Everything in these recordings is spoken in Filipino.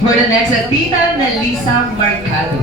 For the next, Tita Nalisa Marcado.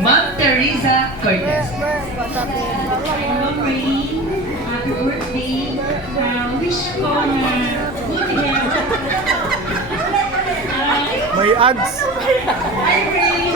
Ma'am Teresa Cortez. Hello, Ray. Happy birthday. Wish ko na good health. May ads. Hi, Ray.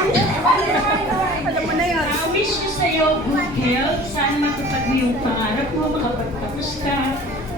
Wish ko sa'yo good health. Sana matupad mo yung pangarap mo, makapagtapos ka,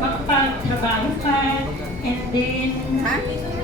makapagtrabaho ka, and then,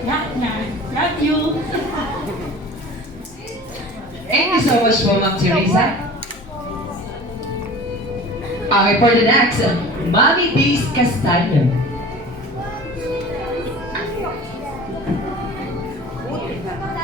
lahat na. Love you. Thank you so much po, Ma'am Teresa. Okay, for the next, Mami Days Castaño.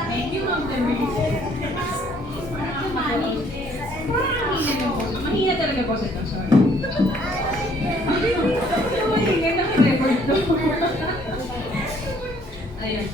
Thank you, Ma'am Teresa. Mahina talaga po sa ito, sorry. Mahina na record to. Ayun,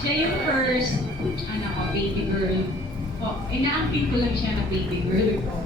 siya yung first, baby girl. Ina-acting ko lang siya na baby girl ko.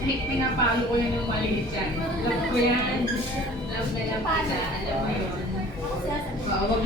Kahit pinapalo ko lang yung maliit siya. Love ko yan. Love na love kita. Alam mo yun. Wag mo.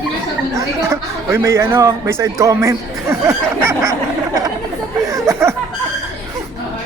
Sinasabi mo. Ikaw, Uy, may side comment.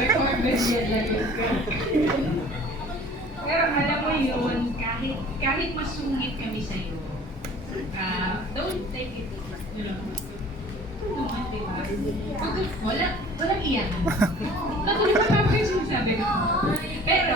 recorded yan lang yun. Pero alam mo yun, kahit masungit kami sa'yo, don't take it, you know, diba? Walang iyan. Natuloy pa pa yung sinasabi ko. Pero,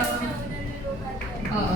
oo.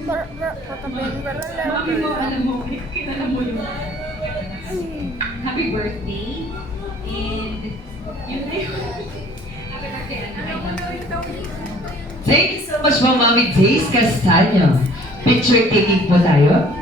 Mami mo, alam mo, kilala mo yung happy birthday. And, yun na yun. Happy birthday, anak. Thank you so much po, Mami Days Castaño. Picture taking po tayo.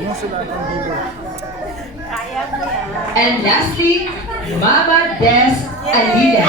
Yung sulat ng Bibo. And lastly, Mama Des Alila.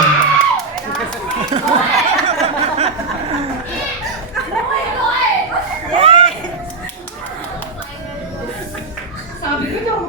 Sabi ko daw,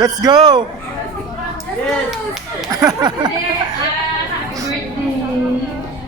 Let's go! happy birthday!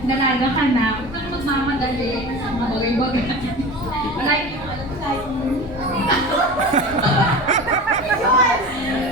Dalaga ka na. Huwag kang magmamadali sa mga bagay-bagay. Wala yung alam tayo.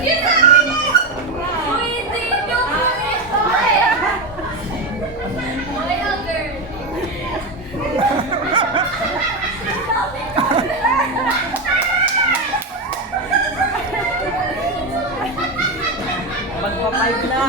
Yung sabi niya! Magpa-5 na.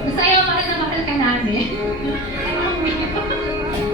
Basta ayaw, mahal na mahal ka namin.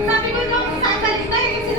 Sabi ko daw, sasalita yung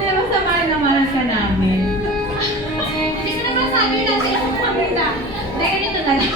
pero sa mahal na mahal ka namin. Hindi ko naman sabi natin yung pamita. Dahil ganito na lang.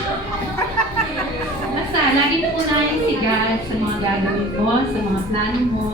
Basta, lagi mo unahin si God sa mga gagawin mo, sa mga plano mo.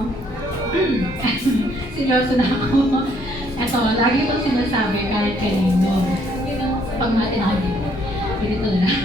Seryoso na ako. Ito, lagi kong sinasabi kahit kanino. Pag natin ganito na lang.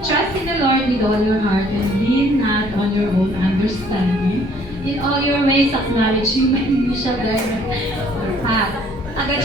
Trust in the Lord with all your heart and lean not on your own understanding. In all your ways, acknowledge Him and you shall direct your path. Agad.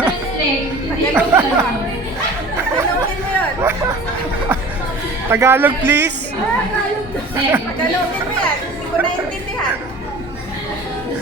Translate. Hindi ko alam. Galawin mo yun. Tagalog, please. Galawin mo yan. Hindi ko naiintindihan.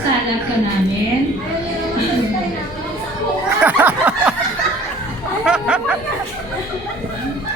Salat ka namin.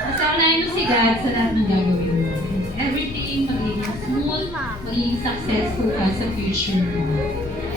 Masanayin mo si God sa lahat ng gagawin mo. Everything magiging smooth, magiging successful ka sa future mo.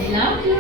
I love you.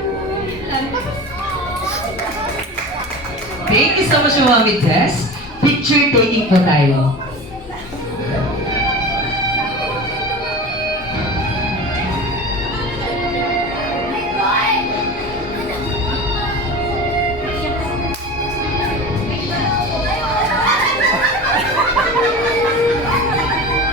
Thank you so much, Mami Des. Picture taking po tayo.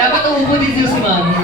Dapat umupo dito si Mami.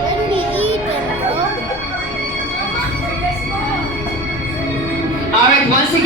When we eat and go,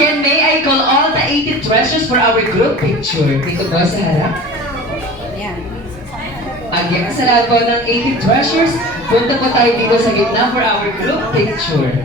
again, may I call all the 18 treasures for our group picture? Dito po sa harap. Yan. Again, sa lahat po ng 18 treasures, punta po tayo dito sa gitna for our group picture.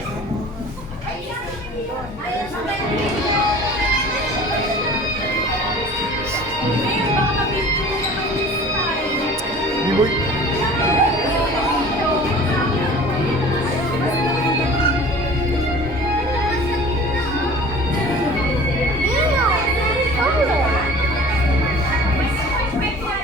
B-boy.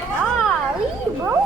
Ah, leave, bro.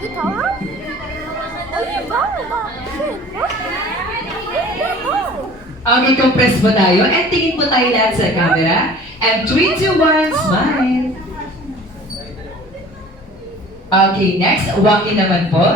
You tell her? Oh, you go. Okay, compress po tayo. And tingin po tayo lahat sa camera. And 3, 2, 1, smile. Okay, next. Waki naman po.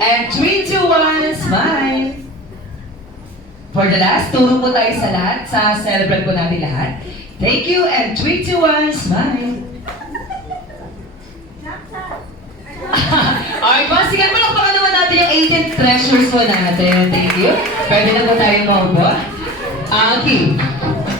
And 3, 2, 1, smile. For the last, turo po tayo sa lahat. Sa celebrate po natin lahat. Thank you. And 3, 2, 1, smile. Alright po, sige, palakpakan naman natin yung 18 treasures po natin. Thank you. Pwede na po tayo maupo. Okay.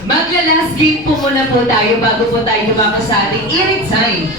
Magla-last game po muna po tayo bago po tayo tumakas sa ating eating time.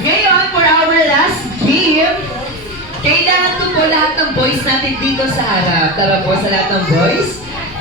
Ngayon, for our last game, kailangan ko po lahat ng boys natin dito sa harap. Tara po sa lahat ng boys.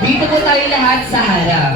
Dito po tayo lahat sa harap.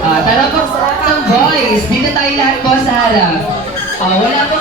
Tara po sa lahat ng boys. Dito tayo lahat po sa harap. Wala pong